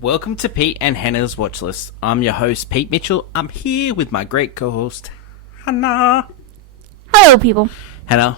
Welcome to Pete and Hannah's Watch List. I'm your host, Pete Mitchell. I'm here with my great co-host, Hannah. Hello, people. Hannah,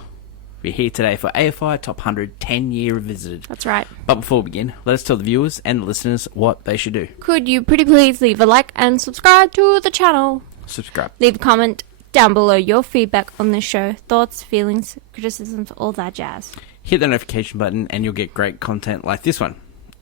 we're here today for AFI Top 100 10-Year Revisited. That's right. But before we begin, let us tell the viewers and the listeners what they should do. Could you pretty please leave a like and subscribe to the channel? Subscribe. Leave a comment down below your feedback on this show. Thoughts, feelings, criticisms, all that jazz. Hit the notification button and you'll get great content like this one,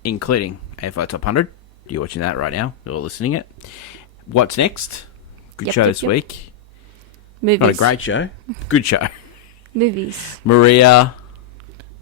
including AFI Top 100. You're watching that right now. You're listening it. What's next? Good show this week. Movies. Not a great show. Good show. Movies. Maria.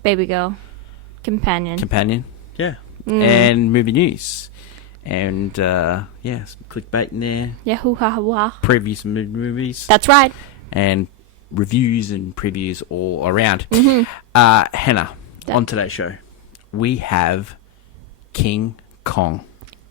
Baby Girl. Companion. Yeah. And movie news. And, some clickbait in there. Yahoo ha ha. Preview some movies. That's right. And reviews and previews all around. Hannah, on today's show, we have King Kong.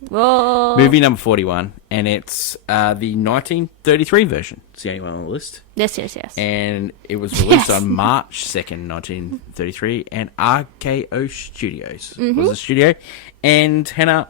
Whoa. Movie number 41, and it's the 1933 version. It's the only one on the list. Yes. And it was released on March 2nd, 1933, and RKO Studios was the studio. And Hannah,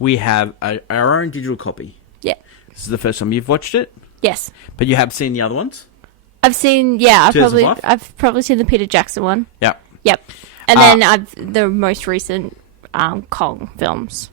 we have our own digital copy. Yeah. This is the first time you've watched it? Yes. But you have seen the other ones? I've seen, I've probably seen the Peter Jackson one. Yep. And then the most recent Kong films.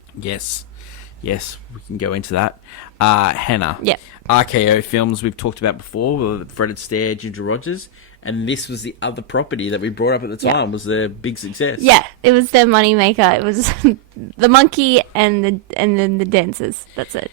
Yes, we can go into that. Hannah. Yeah. RKO films we've talked about before, with Fred Astaire, Ginger Rogers, and this was the other property that we brought up at the time, was their big success. Yeah, it was their money maker. It was the monkey and then the dancers. That's it.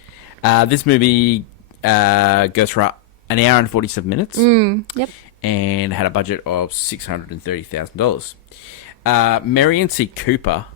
This movie goes for an hour and 47 minutes. Yep. And had a budget of $630,000. Marion C. Cooper,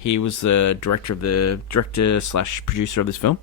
he was the director/producer of this film.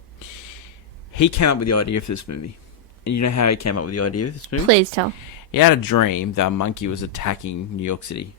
He came up with the idea for this movie. And you know how he came up with the idea of this movie? Please tell. He had a dream that a monkey was attacking New York City.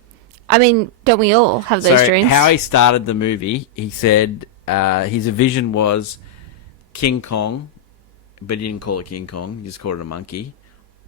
I mean, don't we all have those dreams? How he started the movie, he said his vision was King Kong, but he didn't call it King Kong. He just called it a monkey.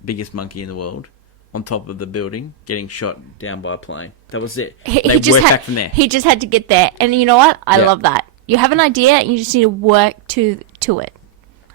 Biggest monkey in the world. On top of the building, getting shot down by a plane. That was it. They worked back from there. He just had to get there. And you know what? I love that. You have an idea, and you just need to work to it.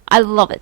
I love it.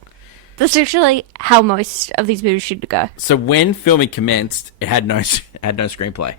That's actually how most of these movies should go. So when filming commenced, it had no screenplay.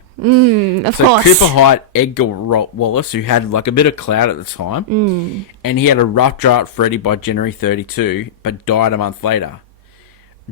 Of course. Cooper hired Edgar Wallace, who had like a bit of clout at the time, and he had a rough draft ready by January 32, but died a month later.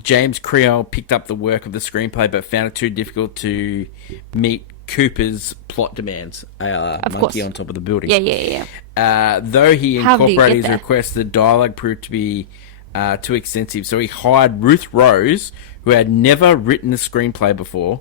James Creel picked up the work of the screenplay, but found it too difficult to meet Cooper's plot demands. Monkey on top of the building. Yeah. Though he incorporated his request, the dialogue proved to be too extensive. So he hired Ruth Rose, who had never written a screenplay before,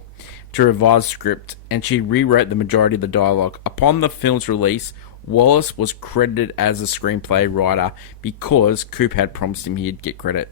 to revise the script, and she rewrote the majority of the dialogue. Upon the film's release, Wallace was credited as a screenplay writer because Cooper had promised him he'd get credit.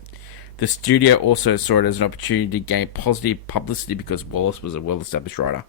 The studio also saw it as an opportunity to gain positive publicity because Wallace was a well-established writer.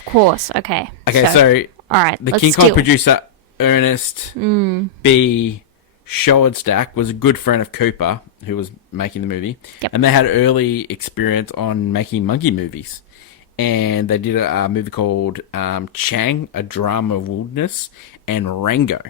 Of course. Okay. So all right. The King Kong producer, Ernest B. Schoenstack, was a good friend of Cooper, who was making the movie. Yep. And they had early experience on making monkey movies. And they did a movie called Chang, A Drama of Wilderness, and Rango.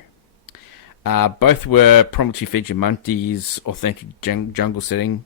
Both were prominently featured monkeys, authentic jungle setting.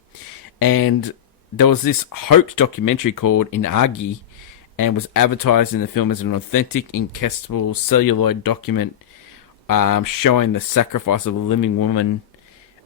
And there was this hoax documentary called Inagi, and was advertised in the film as an authentic, ingestible celluloid document showing the sacrifice of a living woman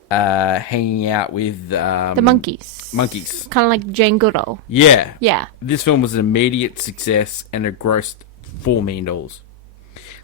hanging out with... the monkeys. Kind of like Jane Goodall. Yeah. Yeah. This film was an immediate success, and it grossed $4 million.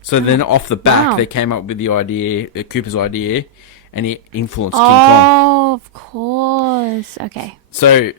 So then off the back, they came up with the idea, Cooper's idea, and he influenced King Kong. Oh, of course. Okay. So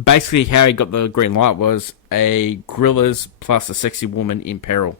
basically how he got the green light was a gorillas plus a sexy woman in peril.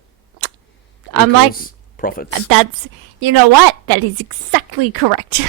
I'm like... profits. That's... You know what? That is exactly correct.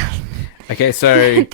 Okay, so...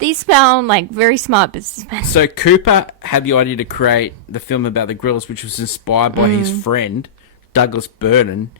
These sound like very smart businessmen. So Cooper had the idea to create the film about the gorillas, which was inspired by his friend, Douglas Burton,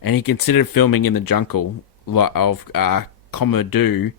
and he considered filming in the jungle of Komodo.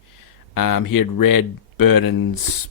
He had read Burton's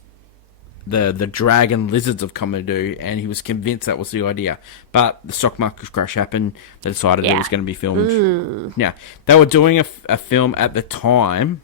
the dragon lizards of comedy, and he was convinced that was the idea. But the stock market crash happened. They decided it was going to be filmed. Ooh. Yeah, they were doing a film at the time,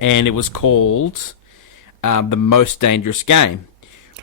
and it was called The Most Dangerous Game.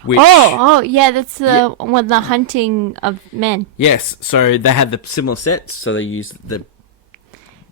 Which, yeah, that's the one, the hunting of men. Yes, so they had the similar sets, so they used the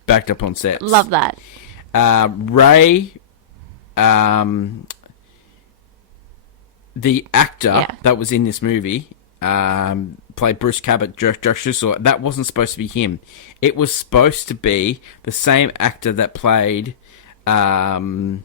backed up on sets. Love that. Ray, the actor that was in this movie, played Bruce Cabot, Josh Schussel. That wasn't supposed to be him. It was supposed to be the same actor that played in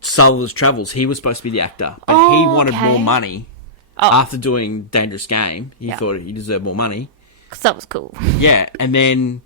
Sullivan's Travels. He was supposed to be the actor, but he wanted more money. After doing Dangerous Game, he thought he deserved more money. Because that was cool. Yeah, and then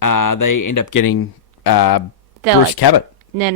they end up getting Bruce Cabot. No.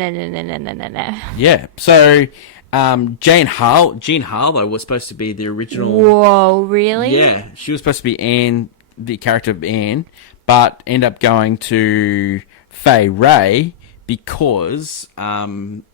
Yeah, so Jean Harlow was supposed to be the original. Whoa, really? Yeah, she was supposed to be Anne, the character of Anne, but end up going to Fay Ray because Jean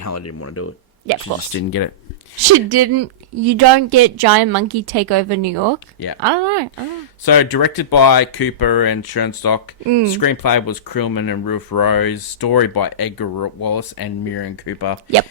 Harlow didn't want to do it. Yeah, of she course. Just didn't get it. She didn't. You don't get Giant Monkey take over New York? Yeah. I don't know. So, directed by Cooper and Schoenstock. Screenplay was Krillman and Ruth Rose. Story by Edgar Wallace and Miriam Cooper. Yep.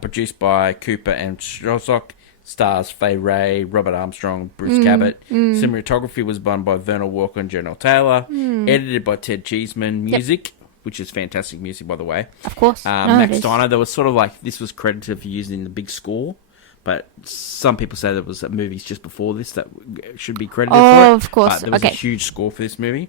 Produced by Cooper and Schoenstock. Stars Fay Ray, Robert Armstrong, Bruce Cabot. Cinematography was done by Vernal Walker and General Taylor. Edited by Ted Cheeseman. Music, which is fantastic music, by the way. Of course. Max Steiner, there was sort of like, this was credited for using the big score. But some people say there was movies just before this that should be credited for it. Of course. There was a huge score for this movie.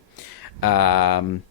It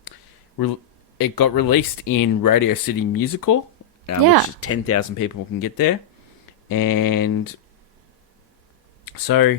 got released in Radio City Musical, which is 10,000 people can get there. And so,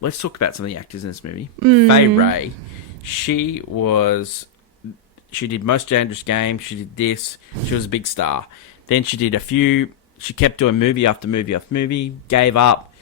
let's talk about some of the actors in this movie. Fay Ray, she did Most Dangerous Game, she did this, she was a big star. Then she did she kept doing movie after movie after movie, gave up,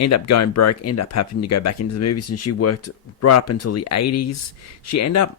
ended up going broke, ended up having to go back into the movies, and she worked right up until the 80s. She ended up,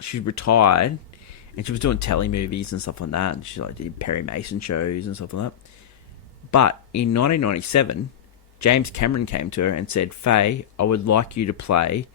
she retired, and she was doing telly movies and stuff like that, and she did Perry Mason shows and stuff like that. But in 1997, James Cameron came to her and said, Faye, I would like you to play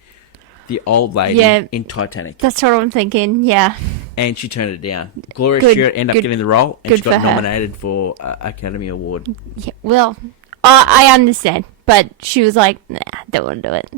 the old lady in Titanic. That's what I'm thinking, yeah. And she turned it down. Gloria Stewart ended up getting the role, and she got nominated for Academy Award. Yeah, well, I understand, but she was like, nah, don't want to do it.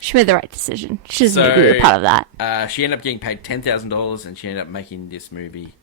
She made the right decision. She doesn't need to be a part of that. She ended up getting paid $10,000, and she ended up making this movie,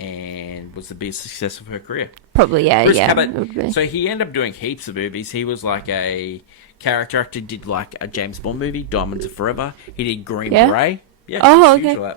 and was the biggest success of her career. Probably, yeah. Bruce Cabot, so he ended up doing heaps of movies. He was like a character actor, did like a James Bond movie, Diamonds Are Forever. He did Green Beret. Yeah, okay.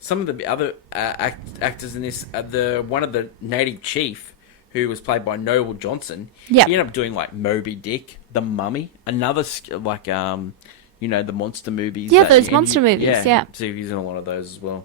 Some of the other actors in this, one of the native chief, who was played by Noel Johnson. He ended up doing like Moby Dick, The Mummy, another like the monster movies. Yeah, those monster movies. Yeah, so he's in a lot of those as well.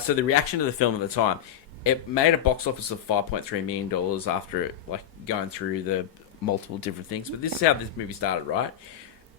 So the reaction to the film at the time, it made a box office of $5.3 million after it going through the multiple different things. But this is how this movie started, right?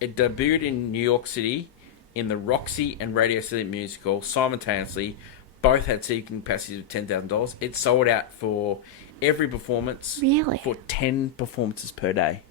It debuted in New York City in the Roxy and Radio City Musical simultaneously. Both had seating capacities of $10,000. It sold out for every performance. Really? For 10 performances per day.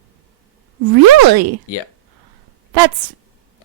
Really? Yeah. That's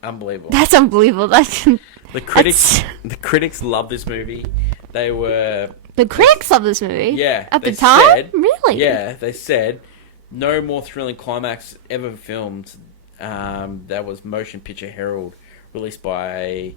unbelievable. That's unbelievable. The critics love this movie. The critics love this movie? Yeah. At the time? Really? Yeah, they said no more thrilling climax ever filmed. That was Motion Picture Herald, released by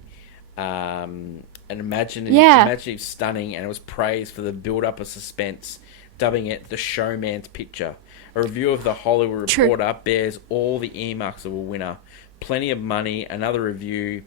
an imaginative, stunning, and it was praised for the build-up of suspense, dubbing it the showman's picture. A review of the Hollywood Reporter bears all the earmarks of a winner. Plenty of money. Another review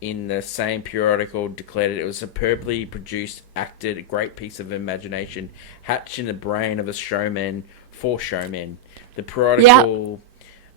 in the same periodical declared it was superbly produced, acted, a great piece of imagination, hatched in the brain of a showman for showmen. The periodical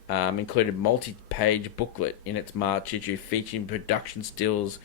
included multi-page booklet in its March issue featuring production stills,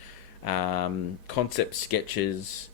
concept sketches,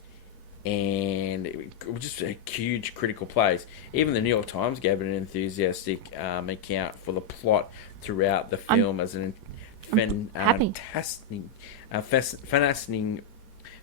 and it was just a huge critical place. Even the New York Times gave it an enthusiastic account for the plot throughout the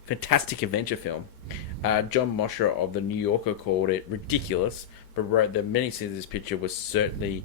fantastic adventure film. John Mosher of The New Yorker called it ridiculous, but wrote that many scenes of this picture was certainly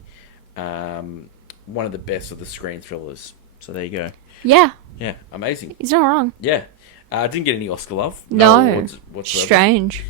one of the best of the screen thrillers. So there you go. Yeah. Yeah, amazing. He's not wrong. Yeah. Didn't get any Oscar love. No. Awards whatsoever. Strange.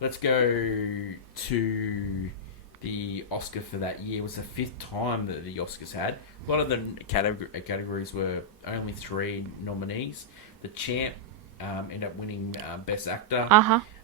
Let's go to the Oscar for that year. It was the 5th time that the Oscars had. A lot of the categories were only 3 nominees. The Champ ended up winning Best Actor.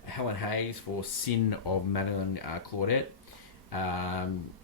Helen Hayes for Sin of Madeline Claudette.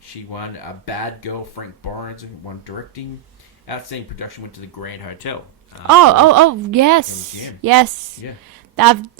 She won Bad Girl. Frank Boris won Directing. Outstanding Production went to The Grand Hotel. Yes. MGM. Yes. Yeah.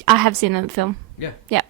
I have seen that film. Yeah. Yeah.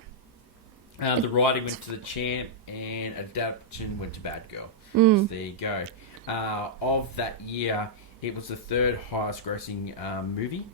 The Writing went to The Champ, and Adaptation went to Bad Girl. So there you go. Of that year, it was the 3rd highest grossing movie.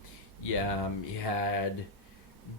Yeah, you had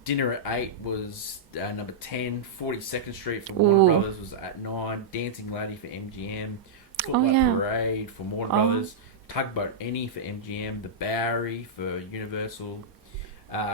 Dinner at 8 was number 10. 42nd Street for Warner Brothers was at 9. Dancing Lady for MGM. Footlight Parade for Warner Brothers. Tugboat Annie for MGM. The Bowery for Universal.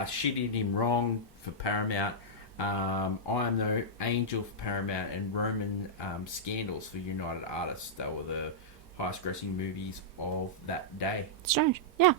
She Did Him Wrong for Paramount. I Am No Angel for Paramount. And Roman Scandals for United Artists. They were the highest grossing movies of that day. Strange. Yeah.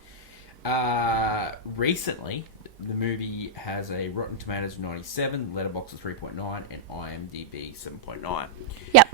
Recently, the movie has a Rotten Tomatoes 97, Letterboxd of 3.9, and IMDb 7.9. Yep.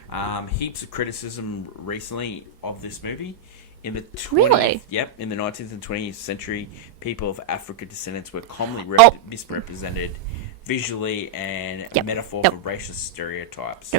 Heaps of criticism recently of this movie. In the 20th, Really? Yep. In the 19th and 20th century, people of African descendants were commonly misrepresented visually and a metaphor for racist stereotypes.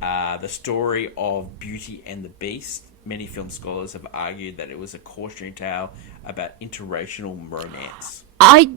The story of Beauty and the Beast. Many film scholars have argued that it was a cautionary tale about interracial romance. I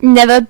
didn't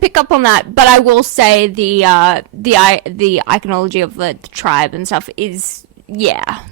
pick up on that, but I will say the iconology of the tribe and stuff is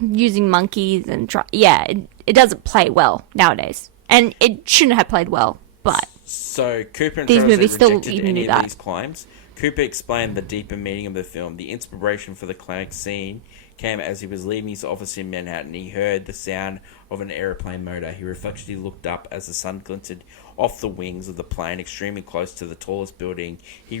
using monkeys and it doesn't play well nowadays, and it shouldn't have played well. But so Cooper and these Travis movies still rejected even any do of that. these claims. Cooper explained the deeper meaning of the film. The inspiration for the climax scene came as he was leaving his office in Manhattan. He heard the sound of an aeroplane motor. He reflexively looked up as the sun glinted off the wings of the plane, extremely close to the tallest building. He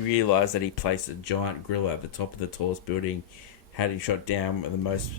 realized that he placed a giant gorilla at the top of the tallest building. Had he shot down the most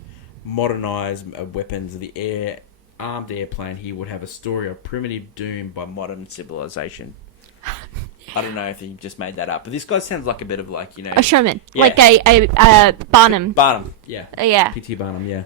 modernized weapons of the armed airplane, he would have a story of primitive doom by modern civilization. I don't know if he just made that up, but this guy sounds like a bit of like, a showman, like a Barnum. Barnum, yeah. Yeah. P.T. Barnum, yeah.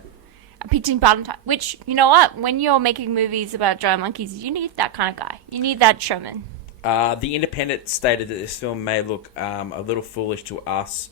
A P.T. Barnum type. Which, you know what? When you're making movies about giant monkeys, you need that kind of guy. You need that showman. The Independent stated that this film may look a little foolish to us,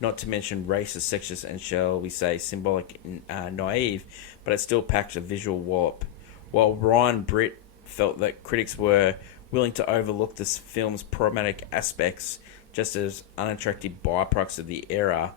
not to mention racist, sexist, and shall we say symbolic and naive, but it still packs a visual wallop. While Ryan Britt felt that critics were willing to overlook this film's problematic aspects just as unattractive byproducts of the era,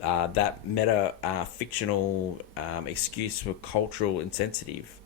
that meta-fictional excuse for cultural insensitive.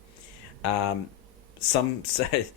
Some say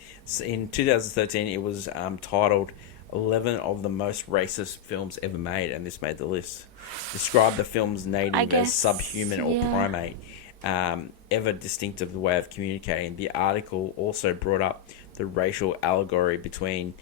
in 2013 it was titled 11 of the most racist films ever made, and this made the list. Described the film's native as subhuman or primate, ever distinctive way of communicating. The article also brought up the racial allegory between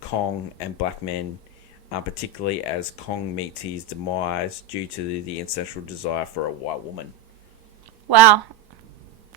Kong and black men, particularly as Kong meets his demise due to the ancestral desire for a white woman. Wow.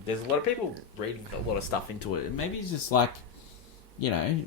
There's a lot of people reading a lot of stuff into it. Maybe it's just like,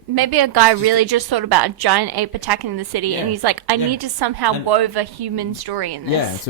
Maybe a guy really just thought about a giant ape attacking the city, and he's like, I need to somehow wove a human story in this.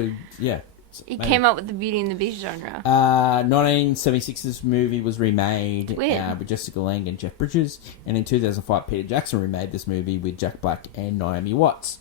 He came up with the Beauty and the Beast genre. 1976, this movie was remade with Jessica Lange and Jeff Bridges. And in 2005, Peter Jackson remade this movie with Jack Black and Naomi Watts.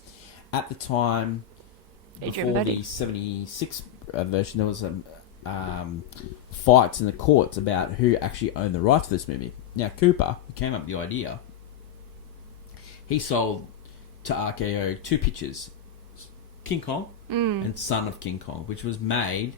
At the time, before the 76 version, there was fights in the courts about who actually owned the rights to this movie. Now, Cooper, who came up with the idea, he sold to RKO 2 pictures. King Kong and Son of King Kong, which was made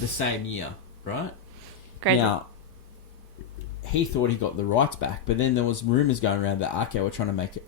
the same year, right? Crazy. Now, he thought he got the rights back, but then there was rumours going around that RKO were trying to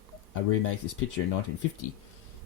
remake this picture in 1950.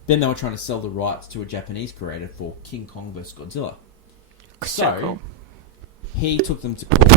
Then they were trying to sell the rights to a Japanese creator for King Kong vs. Godzilla. So cool. he took them to court.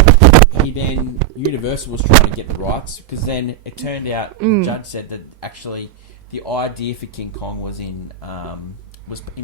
Universal was trying to get the rights, because then it turned out the judge said that actually the idea for King Kong was in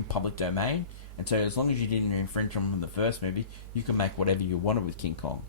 public domain, and so as long as you didn't infringe on the first movie, you can make whatever you wanted with King Kong.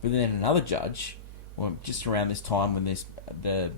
But then another judge, well, just around this time when the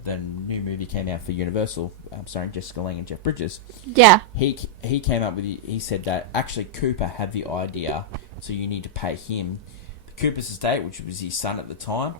new movie came out for Universal, starring Jessica Lange and Jeff Bridges. Yeah. He came up with, he said that actually Cooper had the idea, so you need to pay him. Cooper's estate, which was his son at the time,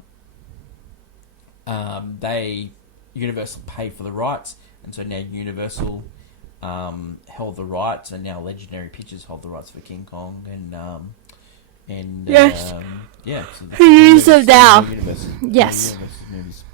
Universal paid for the rights, and so now Universal held the rights, and now Legendary Pictures hold the rights for King Kong, yes. So who use them now? Yes. Movies.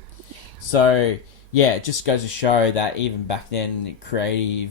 So yeah, it just goes to show that even back then, creative,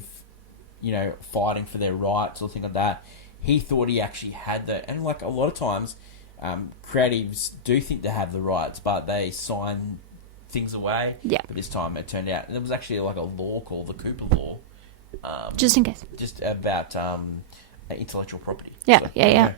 fighting for their rights or things like that, he thought he actually had and like a lot of times, creatives do think they have the rights, but they sign things away. Yeah. But this time it turned out there was actually like a law called the Cooper Law. Just in case. Just about intellectual property. Yeah, So, yeah.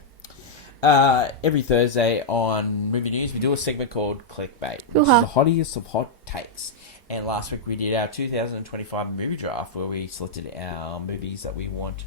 Every Thursday on Movie News, we do a segment called Clickbait, which Hoo-ha. is the hottest of hot takes. And last week we did our 2025 movie draft, where we selected our movies that we want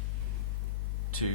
to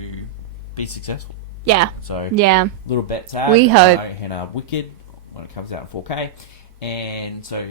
be successful. Yeah. So, yeah. little bet tag. We hope. And Wicked, when it comes out in 4K. And so,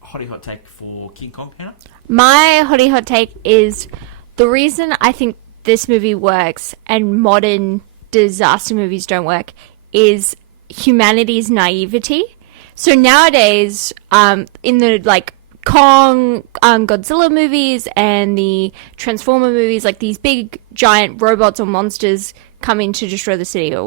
hot take for King Kong, Hannah? My hot take is the reason I think this movie works and modern disaster movies don't work is humanity's naivety. So nowadays, in the like Kong, Godzilla movies and the Transformer movies, like these big giant robots or monsters come in to destroy the city or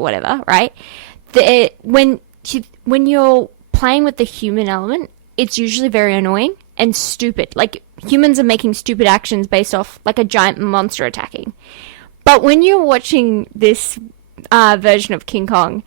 whatever, right? When you're playing with the human element, it's usually very annoying and stupid. Like, humans are making stupid actions based off like a giant monster attacking. But when you're watching this version of King Kong,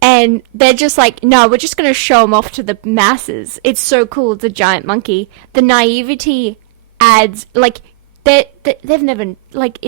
and they're just like, no, we're just going to show them off to the masses. It's so cool. It's a giant monkey. The naivety adds, like, they've never, like,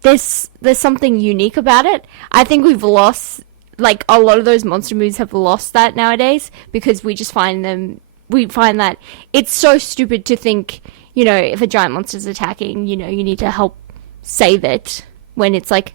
there's something unique about it. I think we've lost, like, a lot of those monster movies have lost that nowadays, because we find that it's so stupid to think, if a giant monster's attacking, you need to help save it, when it's like,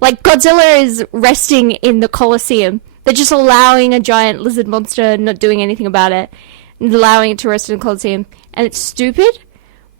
like Godzilla is resting in the Colosseum. They're just allowing a giant lizard monster, not doing anything about it, and allowing it to rest in the Colosseum. And it's stupid.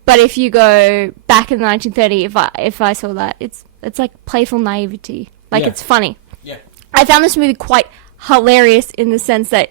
But if you go back in 1930, if I saw that, it's like playful naivety. Like, yeah. It's funny. Yeah. I found this movie quite hilarious in the sense that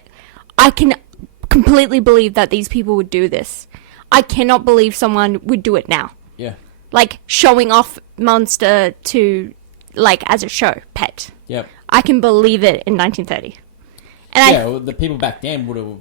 I can completely believe that these people would do this. I cannot believe someone would do it now. Yeah. Like, showing off monster to, like, as a show, pet. Yep. I can believe it in 1930. And well, the people back then would have,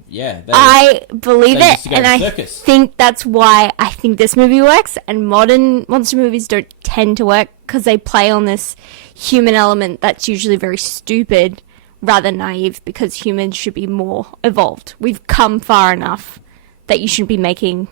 I believe they it, used to go and to I circus. think that's why I think this movie works, and modern monster movies don't tend to work, because they play on this human element that's usually very stupid, rather naive, because humans should be more evolved. We've come far enough that you shouldn't be making...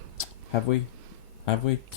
Have we?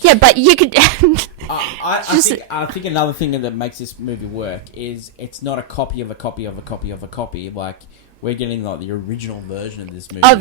Yeah, but you could... I think another thing that makes this movie work is it's not a copy of a copy of a copy of a copy. Like, we're getting like the original version of this movie. Of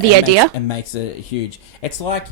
the idea. Makes it huge. It's like,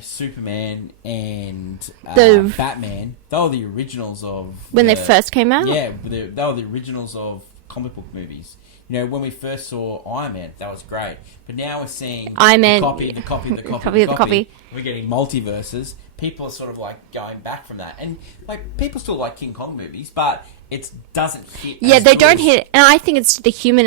Superman and Batman. They were the originals of... When they first came out? Yeah, they were the originals of comic book movies. When we first saw Iron Man, that was great. But now we're seeing Iron Man, the copy. We're getting multiverses. People are sort of like going back from that. And like, people still like King Kong movies, but it doesn't hit. Yeah, they don't hit. And I think it's the human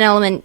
element,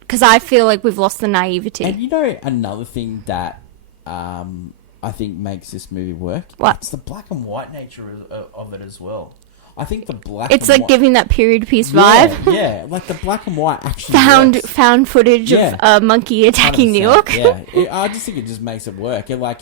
because I feel like we've lost the naivety. And another thing that I think makes this movie work? What? It's the black and white nature of it as well. I think the black it's and like white... giving that period piece vibe. Yeah, like the black and white actually works. Found footage of a monkey attacking 100%, New York. Yeah, I just think it just makes it work. And like,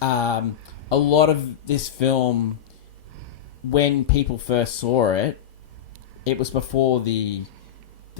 a lot of this film, when people first saw it, it was before the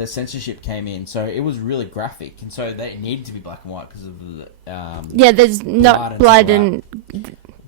censorship came in, so it was really graphic, and so they needed to be black and white because of the there's not blood and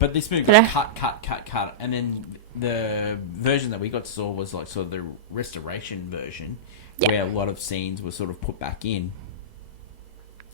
But this movie got cut, and then the version that we got to saw was like sort of the restoration version, where a lot of scenes were sort of put back in.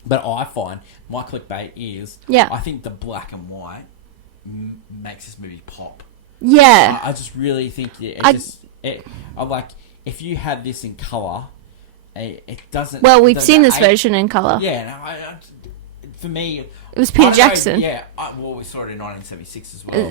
But I find my clickbait is, I think the black and white makes this movie pop. Yeah, I just really think I'm like, if you had this in color, it doesn't. Well, we've seen this version in color. Yeah, for me, it was Peter Jackson. Well, we saw it in 1976 as well.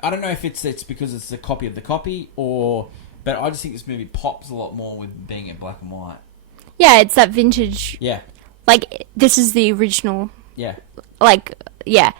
I don't know if it's because it's a copy of the copy, but I just think this movie pops a lot more with being in black and white. Yeah, it's that vintage. Yeah, like this is the original. Yeah.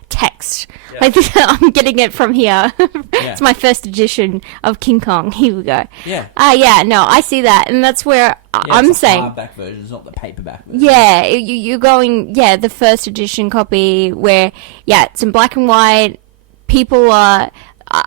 Text. Yeah. Like I'm getting it from here. It's my first edition of King Kong. Here we go. Yeah. No, I see that, and that's where I'm saying hardback version, it's not the paperback version. Yeah, you're going. Yeah, the first edition copy where it's in black and white. People are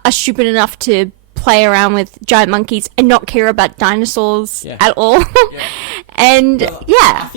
stupid enough to play around with giant monkeys and not care about dinosaurs at all. And I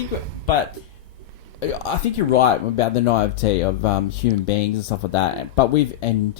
think you're right about the naivety of human beings and stuff like that. But we've gone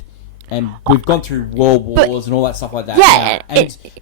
through world wars and all that stuff like that. Yeah,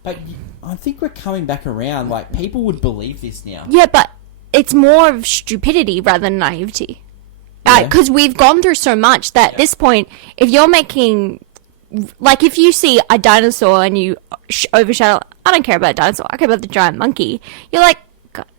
but I think we're coming back around. Like, people would believe this now. Yeah, but it's more of stupidity rather than naivety. Because we've gone through so much that at this point, if you're making, like, if you see a dinosaur and you overshadow, I don't care about a dinosaur, I care about the giant monkey. You're like,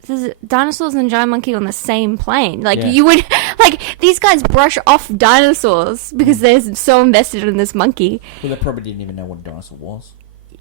there's dinosaurs and giant monkey on the same plane. Like, you would, like, these guys brush off dinosaurs because they're so invested in this monkey. Well, they probably didn't even know what a dinosaur was.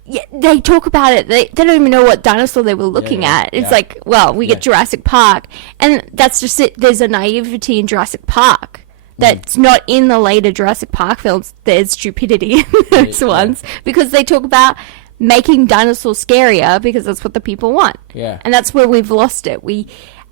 Yeah, they talk about it. They don't even know what dinosaur they were looking at. It's like, well, we get Jurassic Park, and that's just it. There's a naivety in Jurassic Park that's not in the later Jurassic Park films. There's stupidity in those ones because they talk about making dinosaurs scarier because that's what the people want. Yeah. And that's where we've lost it.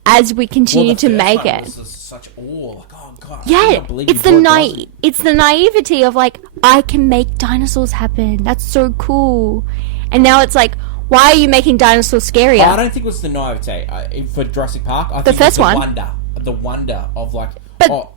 As we continue to make it. Was such awe. Like, oh God, it's the naivety of like, I can make dinosaurs happen. That's so cool. And now it's like, why are you making dinosaurs scarier? I don't think it was the naivete for Jurassic Park. I think the first one. The wonder of like. But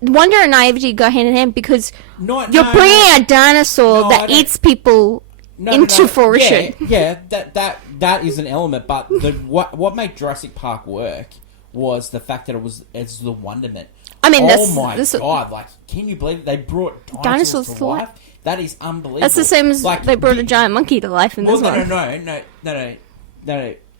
wonder and naivety go hand in hand because you're bringing a dinosaur that eats people into fruition. Yeah, that is an element. But what made Jurassic Park work was the fact that it's the wonderment. I mean, God! Like, can you believe it? They brought dinosaurs to life? That is unbelievable. That's the same as they brought a giant monkey to life in this one. No.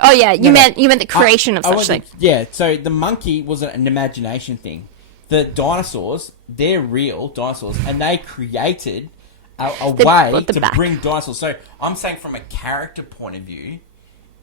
Oh yeah, you meant the creation of such things. Yeah, so the monkey was an imagination thing. The dinosaurs, they're real dinosaurs, and they created a way to bring dinosaurs. So I'm saying from a character point of view,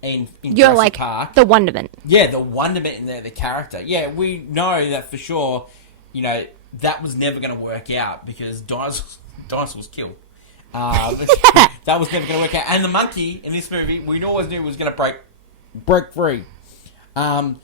in Jurassic Park, the wonderment. Yeah, the wonderment in the character. Yeah, we know that for sure. You know, that was never going to work out because dinosaurs kill. That was never going to work out. And the monkey in this movie, we always knew was going to break free. But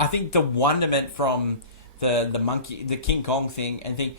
I think the wonderment from the monkey, the King Kong thing, and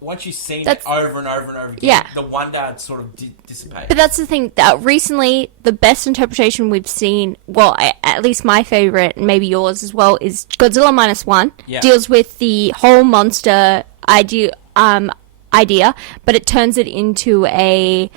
once you've seen it over and over and over again, the wonder sort of dissipates. But that's the thing. Recently, the best interpretation we've seen, well, at least my favorite, and maybe yours as well, is Godzilla Minus One. Yeah. Deals with the whole monster idea, but it turns it into a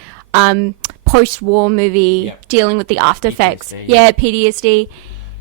post-war movie dealing with the after effects. PTSD.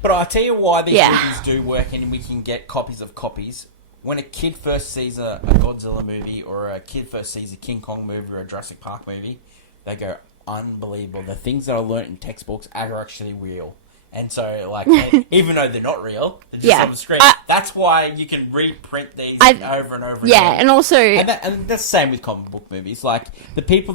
But I'll tell you why these movies do work, and we can get copies of copies. When a kid first sees a Godzilla movie, or a kid first sees a King Kong movie or a Jurassic Park movie, they go, unbelievable. The things that I learnt in textbooks are actually real. And so, like, even though they're not real, they're just on the screen. That's why you can reprint these over and over again. Yeah, and also... And that's the same with comic book movies. Like, the people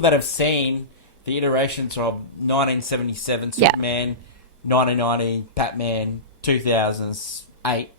that have seen the iterations of 1977 Superman... 1990, Batman, 2008,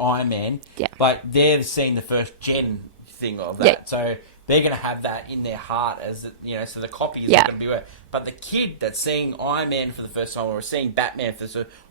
Iron Man. Yeah. Like, they've seen the first gen thing of that. Yeah. So they're going to have that in their heart as, so the copy is not going to be worth. But the kid that's seeing Iron Man for the first time, or seeing Batman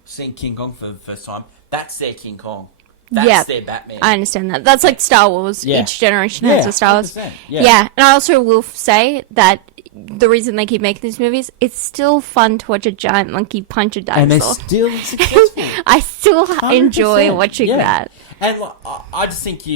seeing King Kong for the first time, that's their King Kong. That's their Batman. I understand that. That's like Star Wars. Yeah. Each generation has a Star Wars. Yeah. And I also will say that the reason they keep making these movies, it's still fun to watch a giant monkey punch a dinosaur. And they're still successful. I still enjoy watching that. And like, I just think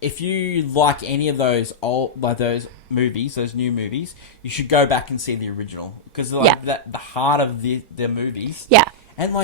if you like any of those those movies, those new movies, you should go back and see the original because like the heart of the movies. Yeah. And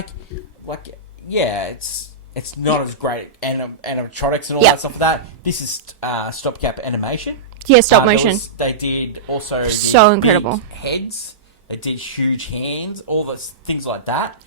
yeah, it's not as great animatronics and all that stuff. That this is stopgap animation. Yeah, stop motion. They did also so incredible heads. They did huge hands, all those things like that.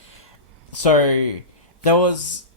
So there was,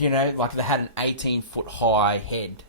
like they had an 18-foot high head.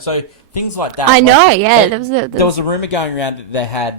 So things like that. I know, yeah. There was a rumor going around that they had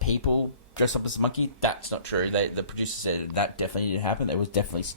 people dressed up as a monkey. That's not true. The producer said that definitely didn't happen. There was definitely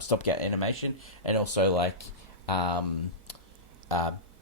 stopgap animation and also like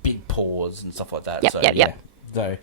big paws and stuff like that. Yep. So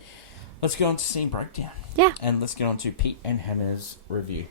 let's get on to scene breakdown. Yeah. And let's get on to Pete and Hannah's review.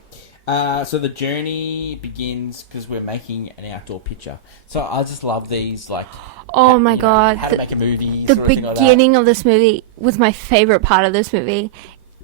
So the journey begins because we're making an outdoor picture. So I just love these, like... Oh my god. How to make a movie, the sort of thing like that. beginning of this movie was my favorite part of this movie.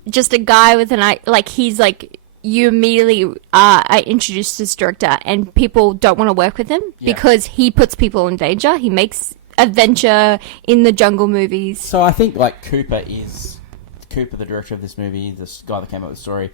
Just a guy with an eye... Like, he's like... You immediately are introduced this director and people don't want to work with him because he puts people in danger. He makes adventure in the jungle movies. So I think, like, Cooper, the director of this movie, this guy that came up with the story...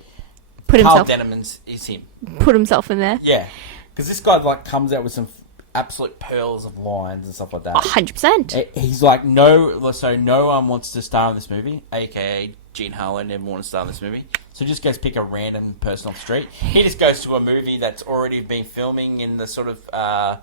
Carl Denham is him. Put himself in there. Yeah. Because this guy, like, comes out with some absolute pearls of lines and stuff like that. 100%. He's like, no one wants to star in this movie, a.k.a. Gene Harlan never wanted to star in this movie. So just goes pick a random person off the street. He just goes to a movie that's already been filming in the sort of,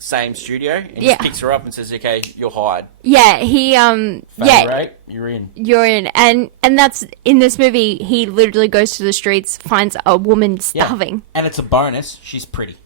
same studio and just picks her up and says, okay, you're hired. Yeah, Rate, you're in. You're in. And that's, in this movie, he literally goes to the streets, finds a woman starving. Yeah. And it's a bonus, she's pretty.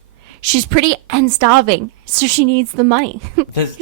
She's pretty and starving, so she needs the money.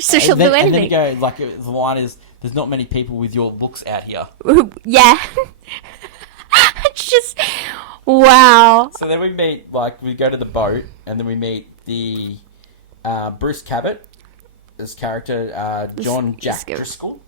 So she'll do anything. And then you go, like, the line is, there's not many people with your looks out here. Yeah. It's just, wow. So then we meet, we go to the boat, and then we meet the... Bruce Cabot, his character, John Jack Driscoll.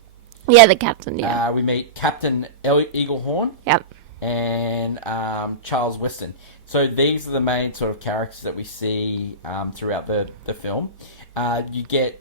Yeah, the captain, yeah. We meet Captain Eaglehorn. Yep. And Charles Weston. So these are the main sort of characters that we see throughout the film. You get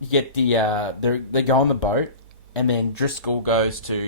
the they go on the boat, and then Driscoll goes to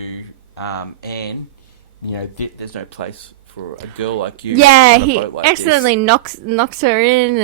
Anne. There's no place for a girl like you. Yeah, on a he boat like accidentally this. knocks her in.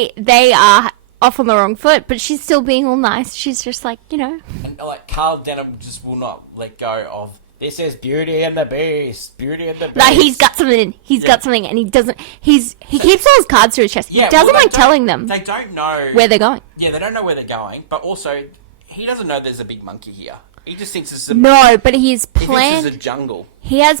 They are off on the wrong foot, but she's still being all nice. She's just like, And like Carl Denham just will not let go of. This is Beauty and the Beast. Beauty and the Beast. Like, he's got something. He's got something, and he doesn't. He keeps all his cards to his chest. Yeah, he doesn't like telling them. They don't know where they're going. Yeah, they don't know where they're going, but also he doesn't know there's a big monkey here. He just thinks it's but he's planned. He thinks it's a jungle. He has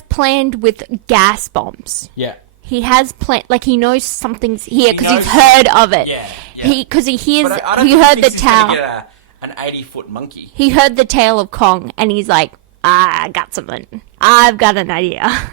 planned with gas bombs. Yeah. He has planned, like, he knows something's here because he's heard of it. Yeah. Because he hears. But I don't he think heard he the thinks he's gonna tale. get an 80-foot monkey. He heard the tale of Kong, and he's like, I got something. I've got an idea.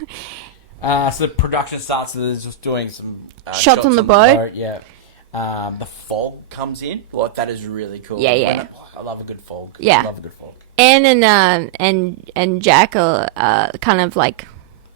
So the production starts. So they're just doing some shots on the boat. Yeah. The fog comes in. Like, that is really cool. Yeah. I love a good fog. Yeah. I love a good fog. Anne and Jack are kind of like,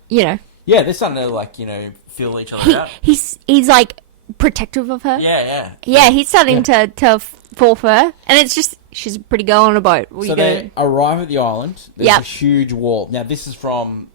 Yeah, they're starting to feel each other out. He's like protective of her. Yeah. Yeah, he's starting to fall for her, and it's just she's a pretty girl on a boat. So they arrive at the island. There's a huge wall. Now this is from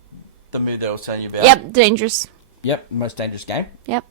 the movie that I was telling you about. Yep, dangerous. Yep, most dangerous game. Yep.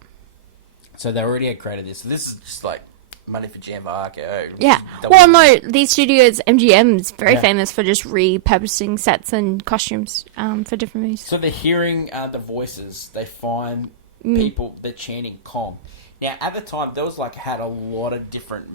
So they already had created this. So this is just like money for Jam RKO. Yeah. Well, no, these studios, MGM's very famous for just repurposing sets and costumes for different movies. So they're hearing the voices. They find people, they're chanting Kong. Now, at the time, there was had a lot of different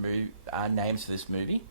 names for this movie.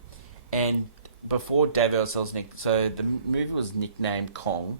And before David O. Selznick, so the movie was nicknamed Kong.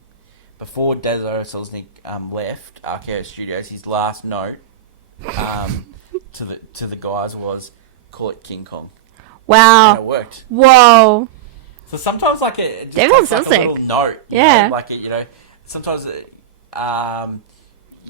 Before David O. Selznick left RKO Studios, his last note to the guys was, call it King Kong. Wow. And it worked. Whoa. So sometimes it just David takes a little note. Yeah. Sometimes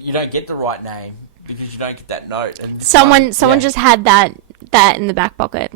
you don't get the right name because you don't get that note. And someone just had that in the back pocket.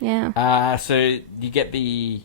Yeah. So you get the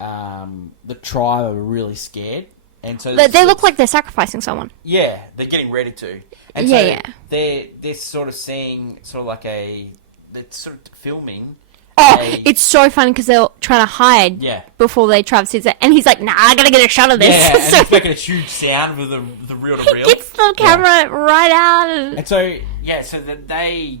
tribe are really scared, And so They look like they're sacrificing someone. Yeah, they're getting ready to. And Yeah, so they're sort of seeing sort of like they're sort of filming. Oh, it's so funny because they're trying to hide before Travis sees it, and he's like, "Nah, I gotta get a shot of this." Yeah, and he's making a huge sound with the reel to reel. He gets the camera right out, and so so then they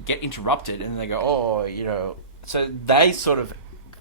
get interrupted, and they go, "Oh, you know." So they sort of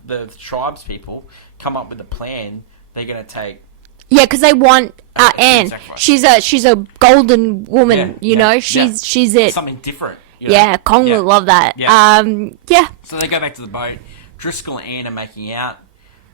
the tribes people come up with a plan. They're gonna take. Yeah, because they want Anne. She's a golden woman, you know. She's it. Something different. You know? Yeah, Kong will love that. Yeah. So they go back to the boat. Driscoll and Anne are making out.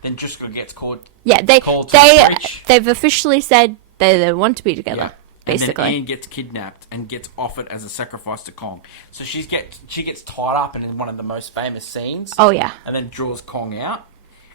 Then Driscoll gets called. Yeah, they've officially said they want to be together. Yeah. Basically, and then Anne gets kidnapped and gets offered as a sacrifice to Kong. So she gets tied up in one of the most famous scenes. Oh yeah. And then draws Kong out,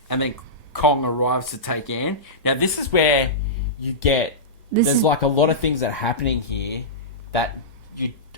and then Kong arrives to take Anne. Now this is where you get. There's like a lot of things that are happening here that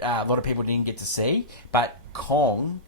a lot of people didn't get to see, but Kong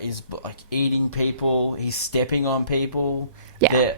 is like eating people. He's stepping on people. Yeah,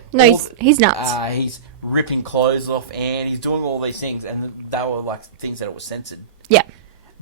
he's nuts. He's ripping clothes off, and he's doing all these things, and they were like things that were censored. Yeah,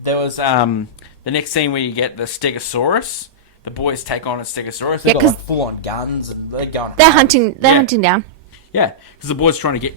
there was the next scene where you get the Stegosaurus. The boys take on a Stegosaurus. They've got like full on guns, and they're going. They're hunting. They're hunting down. Yeah, because the boys trying to get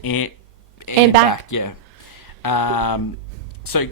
Anne back. Yeah. So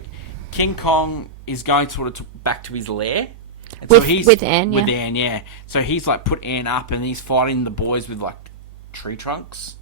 King Kong is going sort of back to his lair. And with Anne, With Anne, yeah. So he's like put Anne up and he's fighting the boys with like tree trunks.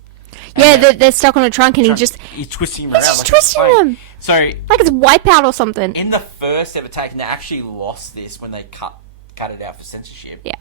Yeah, they're stuck on a trunk and he's twisting them around. He's just twisting them. So like it's Wipeout or something. In the first ever take, and they actually lost this when they cut it out for censorship. Yeah.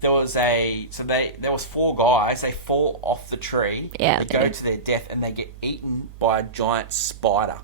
There was four guys. They fall off the tree. Yeah. They go to their death and they get eaten by a giant spider.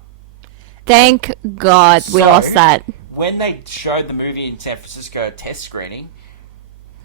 Thank God we lost that. When they showed the movie in San Francisco test screening,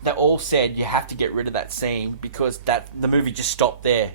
they all said you have to get rid of that scene because the movie just stopped there.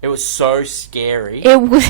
It was so scary. It was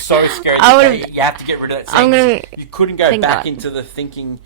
so scary. You have to get rid of that scene. You couldn't go back into the thinking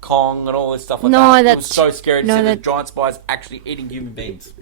Kong and all this stuff like that. It was so scary to see the giant spiders actually eating human beings.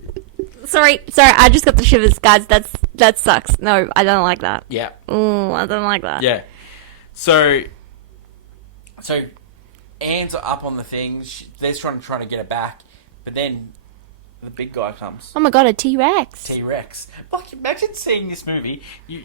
Sorry, I just got the shivers, guys. That sucks. No, I don't like that. Yeah. Oh, I don't like that. Yeah. So Anne's up on the thing. They're trying to get her back, but then the big guy comes. Oh my God, a T-Rex. T-Rex. Like, imagine seeing this movie. You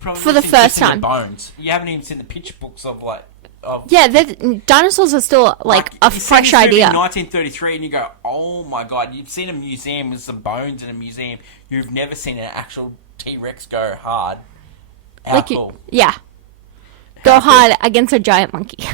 probably for the first time. Bones. You haven't even seen the picture books of like. Dinosaurs are still like a fresh idea. In 1933, and you go, "Oh my God!" You've seen a museum with some bones in a museum. You've never seen an actual T-Rex go hard. How cool! Yeah. Go hard against a giant monkey.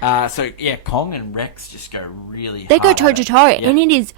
Kong and Rex just go really They hard. Go toe to toe, and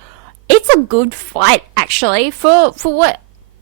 it's a good fight actually for what,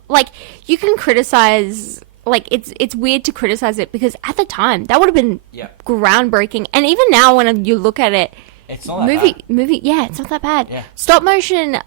like, you can criticize, like, it's weird to criticize it because at the time that would have been groundbreaking, and even now when you look at it, it's not that bad. It's not that bad. Yeah. Stop motion,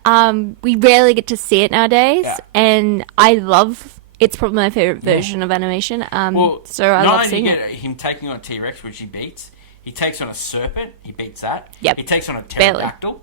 we rarely get to see it nowadays, and I love. It's probably my favorite version of animation. So I love seeing it. Him taking on a T-Rex, which he beats. He takes on a serpent. He beats that. Yep. He takes on a pterodactyl.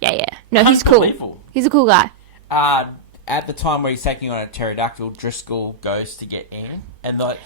Yeah. No, he's cool. He's a cool guy. At the time where he's taking on a pterodactyl, Driscoll goes to get Anne, and the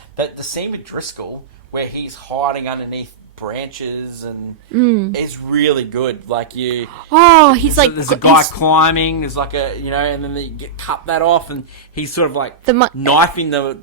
scene with Driscoll where he's hiding underneath branches and is really good. Like he's like there's a guy climbing. There's like and then they cut that off, and he's sort of like knifing the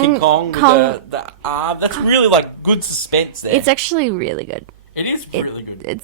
King Kong with the arm. That's really like good suspense there. It's actually really good. It is really good.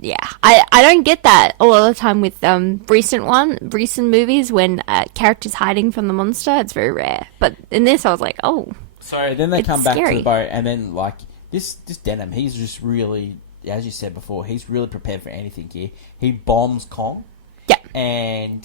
Yeah, I don't get that a lot of the time with recent movies when characters hiding from the monster. It's very rare, but in this I was like, oh. So then they come back to the boat, and then like. This Denham, he's just really, as you said before, he's really prepared for anything here. He bombs Kong. Yeah. And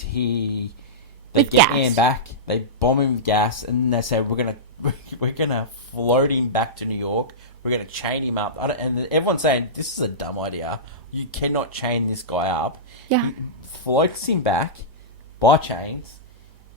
they get Anne back. They bomb him with gas, and they say we're gonna float him back to New York. We're gonna chain him up. And everyone's saying this is a dumb idea. You cannot chain this guy up. Yeah. He floats him back by chains,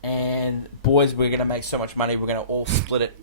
and boys, we're gonna make so much money. We're gonna all split it.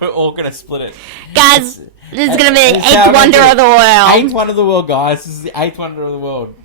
We're all going to split it. Guys, this is going to be the 8th wonder of the world. 8th wonder of the world, guys. This is the 8th wonder of the world.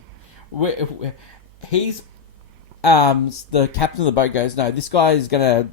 the captain of the boat goes, no, this guy is gonna,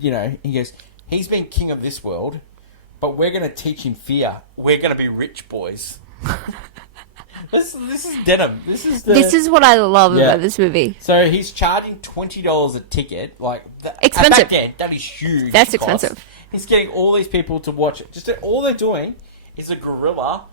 he goes, he's been king of this world, but we're gonna teach him fear. We're gonna be rich boys. This is Denim. This is what I love about this movie. So he's charging $20 a ticket. Like expensive. Back then, that is huge. That's expensive. He's getting all these people to watch it. Just all they're doing is a gorilla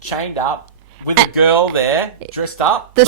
chained up with a girl there dressed up. They're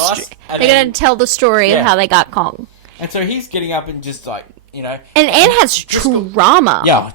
going to tell the story of how they got Kong. And so he's getting up and just like, And Anne has trauma. Yeah,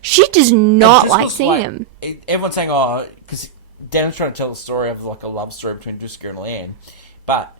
she does not like seeing him. Everyone's saying, oh, because Denim's trying to tell the story of like a love story between Driscoll and Anne, but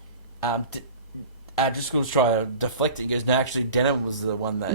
Driscoll's trying to deflect it. He goes, no, actually, Denim was the one that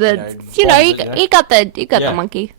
you got the monkey.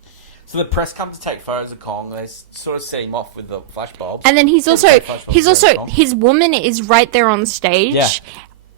So the press come to take photos of Kong. They sort of set him off with the flashbulbs. And then his woman is right there on stage.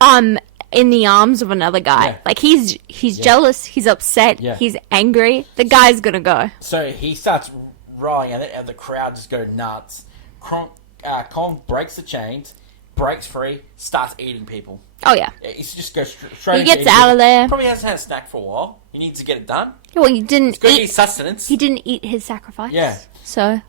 Yeah. In the arms of another guy. Yeah. Like he's jealous, he's upset, he's angry. The guy's gonna go. So he starts rolling and the crowd just go nuts. Kong breaks the chains, breaks free, starts eating people. Oh yeah. He just goes straight. He gets out of there. Probably hasn't had a snack for a while. He needs to get it done. Well, he didn't. It's got to eat sustenance. He didn't eat his sacrifice. Yeah. So.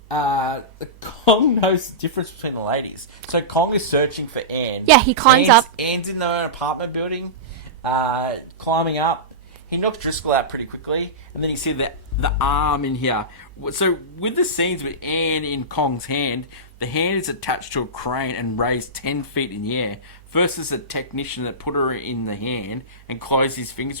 Kong knows the difference between the ladies. So Kong is searching for Anne. Yeah, he climbs up. Anne's in their apartment building, climbing up. He knocks Driscoll out pretty quickly, and then you see the arm in here. So with the scenes with Anne in Kong's hand, the hand is attached to a crane and raised 10 feet in the air. First, there's a technician that put her in the hand and closed his fingers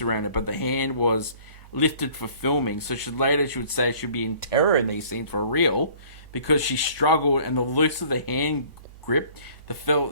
around it, but the hand was lifted for filming. So she would say she'd be in terror in these scenes for real because she struggled, and the loose of the hand grip,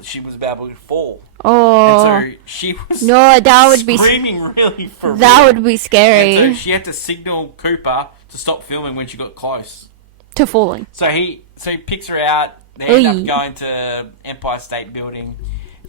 she was about to fall. Oh. And so she was that would screaming really for real. That would be scary. And so she had to signal Cooper to stop filming when she got close to falling. So he picks her out. They end up going to Empire State Building.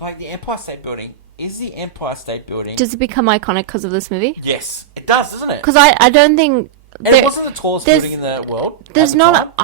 Like the Empire State Building. Is the Empire State Building... Does it become iconic because of this movie? Yes, it does, doesn't it? Because I don't think... And it wasn't the tallest building in the world. There's not...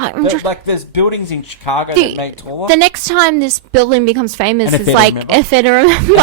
there's buildings in Chicago that make taller. The next time this building becomes famous is like A Fair to Remember.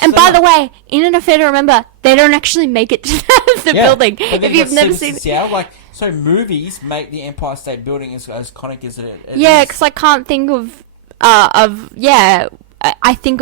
And by the way, in A Fair to Remember, they don't actually make it to the building. If you've never seen it. So movies make the Empire State Building as iconic as it is. Yeah, because I can't think of... I think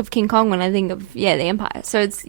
of King Kong when I think of the Empire. So it's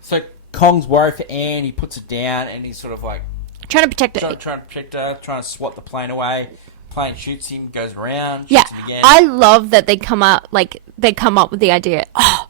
So Kong's worried for Anne. He puts it down and he's sort of like trying to protect her. Trying to protect her. Trying to swat the plane away. Plane shoots him. Goes around. Yeah, him again. I love that they come up with the idea. Oh,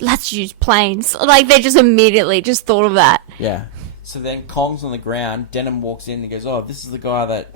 let's use planes. Like they just immediately just thought of that. Yeah. So then Kong's on the ground. Denim walks in and goes, "Oh, this is the guy that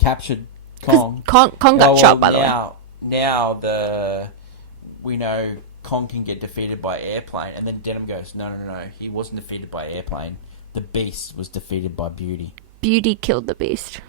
captured Kong." Kong got shot by the way. Now we know Kong can get defeated by airplane, and then Denim goes, no, he wasn't defeated by airplane. The Beast was defeated by Beauty. Beauty killed the Beast.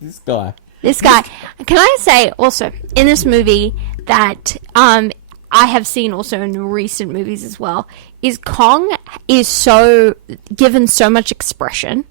This guy. Can I say also in this movie that I have seen also in recent movies as well is Kong is so given so much expression.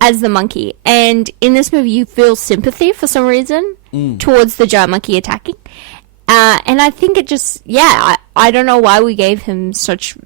As the monkey, and in this movie you feel sympathy for some reason towards the giant monkey attacking, and I think it just I don't know why we gave him such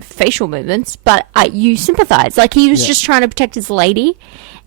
facial movements, but you sympathize. Like he was just trying to protect his lady,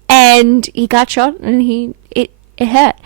and he got shot, and it hurt,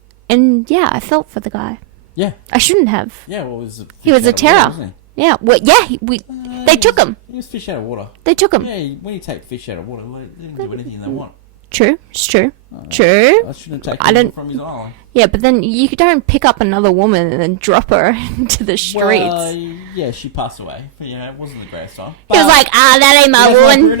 and I felt for the guy. Yeah, I shouldn't have. Yeah, well, he was a terror. Yeah, well, they took him. He was fish out of water. They took him. Yeah, when you take fish out of water, they can do anything they want. True, it's true. True. I shouldn't have taken him from his island. Yeah, but then you don't pick up another woman and then drop her into the streets. Well, yeah, she passed away. But, it wasn't the greatest time. He was like, that ain't my woman.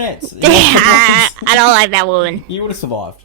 I don't like that woman. You would have survived.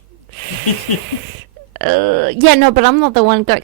No, but I'm not the one going,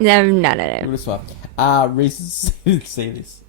No. You would have survived. Reasons to see this.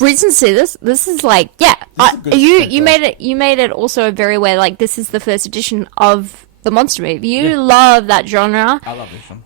Reason to see this. This is like, you made it also very way like this is the first edition of the monster movie. You love that genre. I love this one.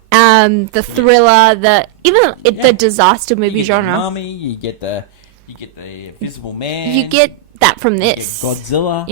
The thriller, the disaster movie genre. The mummy, you get the Invisible Man. You get that from this. Godzilla.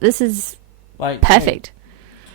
This is like perfect.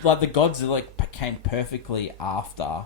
Like the Godzilla came perfectly after.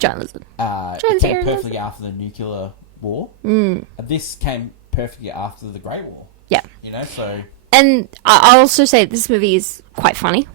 Journalism. It came perfectly after the nuclear war. This came perfectly after the Great War. Yeah. You know, so... And I'll also say this movie is quite funny.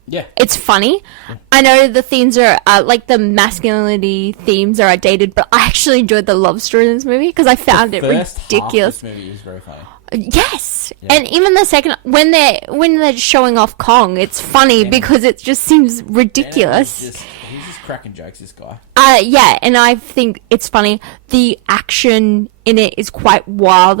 Yeah. It's funny. Yeah. I know the themes are, like, the masculinity themes are outdated, but I actually enjoyed the love story in this movie because I found it ridiculous. Half of this movie is very funny. Yes, Yeah. and even the second when they're showing off Kong, it's funny because it just seems ridiculous. He's just cracking jokes, this guy. Yeah, and I think it's funny. The action in it is quite wild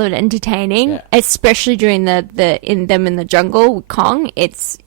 and entertaining, especially during the in the jungle with Kong. It's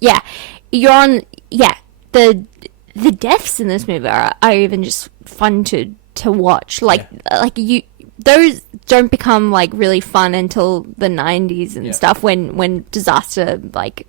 you're on the deaths in this movie are even just fun to watch. Like those don't become like really fun until the 90s and stuff when disaster like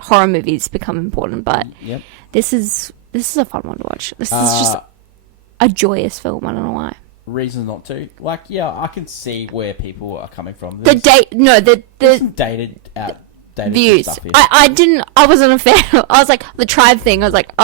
horror movies become important, but this is a fun one to watch. This is just a joyous film. I don't know why. Reasons not to. Like, I can see where people are coming from. There's dated views. Stuff here. I wasn't a fan. I was like, the tribe thing, I was like,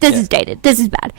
this is dated. This is bad.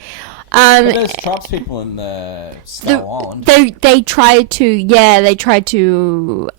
But there's tribes people in the Skull Island. They tried to.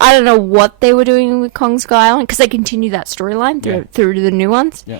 I don't know what they were doing with Kong Skull Island because they continue that storyline through the new ones. Yeah.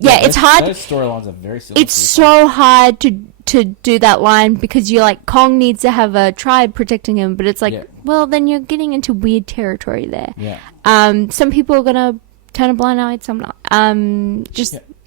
It's hard. Those storylines are very similar. It's so hard to do that line because you're like Kong needs to have a tribe protecting him, but it's like, well, then you're getting into weird territory there. Yeah. Some people are gonna turn a blind eye, some not.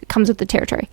Comes with the territory.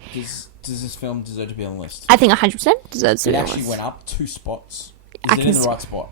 Does this film deserve to be on the list? I think 100% deserves to be on the list. It actually went up 2 spots. Is it in the right spot?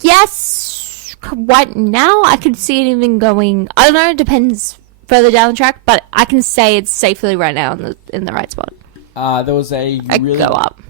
Yes. Right now, I could see it even going. I don't know. It depends further down the track, but I can say it's safely right now in the right spot. There was a really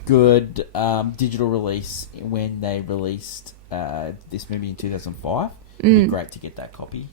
good digital release when they released this movie in 2005. It'd be great to get that copy.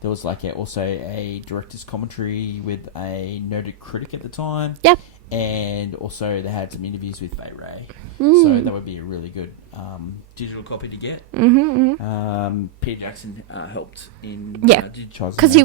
There was also a director's commentary with a noted critic at the time. Yep. And also they had some interviews with Fay Ray. So that would be a really good digital copy to get. Peter Jackson helped in digitizing because he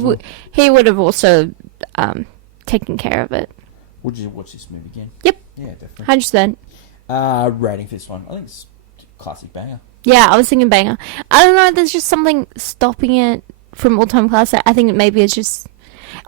would have also taken care of it. Would you watch this movie again? Yep. Yeah, definitely. 100%. Rating for this one, I think it's a classic banger. Yeah, I was thinking banger. I don't know, there's just something stopping it from all-time classic. I think maybe it's just...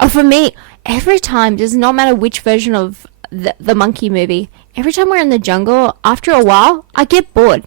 for me, every time, does not matter which version of the monkey movie, every time we're in the jungle, after a while, I get bored.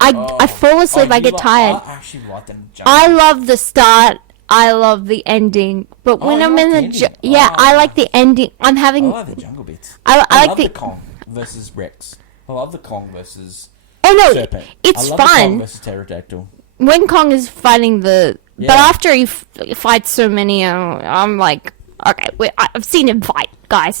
I fall asleep, I get tired. I actually like them jungle. I love the start, I love the ending, but when I'm in the... I like the ending. I like the jungle bits. I love like the Kong versus Rex. I love the Kong versus... Serpent. It's I love fun. The Kong versus pterodactyl. When Kong is fighting but after he fights so many, I'm like, okay, I've seen him fight, guys.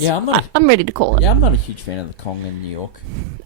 Yeah, I'm ready to call it. Yeah, I'm not a huge fan of the Kong in New York.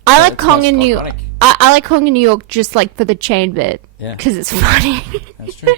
I like Kong in New York. I like Kong in New York just like for the chain bit. Yeah. Because it's funny. That's true.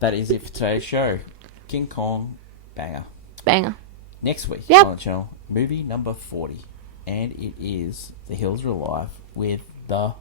That is it for today's show. King Kong, banger. Next week on the channel, movie number 40. And it is The Hills Are Alive with the...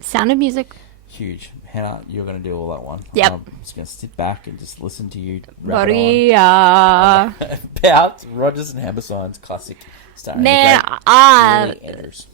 Sound of Music. Huge. Hannah, you're going to do all that one. Yep. I'm just going to sit back and just listen to you Maria. about Rodgers and Hammerstein's classic starring Man, Julie Andrews.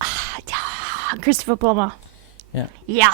Christopher Plummer. Yeah. Yeah.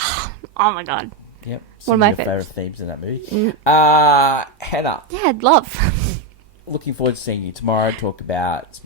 Oh my god. Yep. One of my favorite themes in that movie. Hannah. Yeah, I'd love. Looking forward to seeing you tomorrow to talk about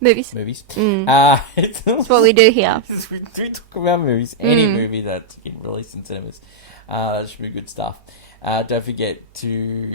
movies. That's what we do here. We talk about movies. Any movie that's been released in cinemas. That should be good stuff. Don't forget to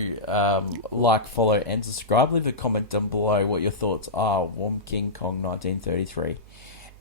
like, follow, and subscribe. Leave a comment down below what your thoughts are on King Kong 1933.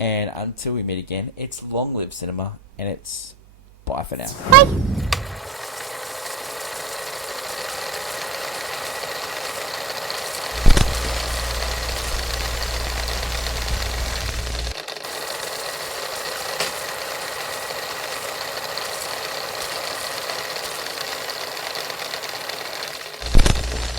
And until we meet again, it's long live cinema, and it's bye for now. Bye.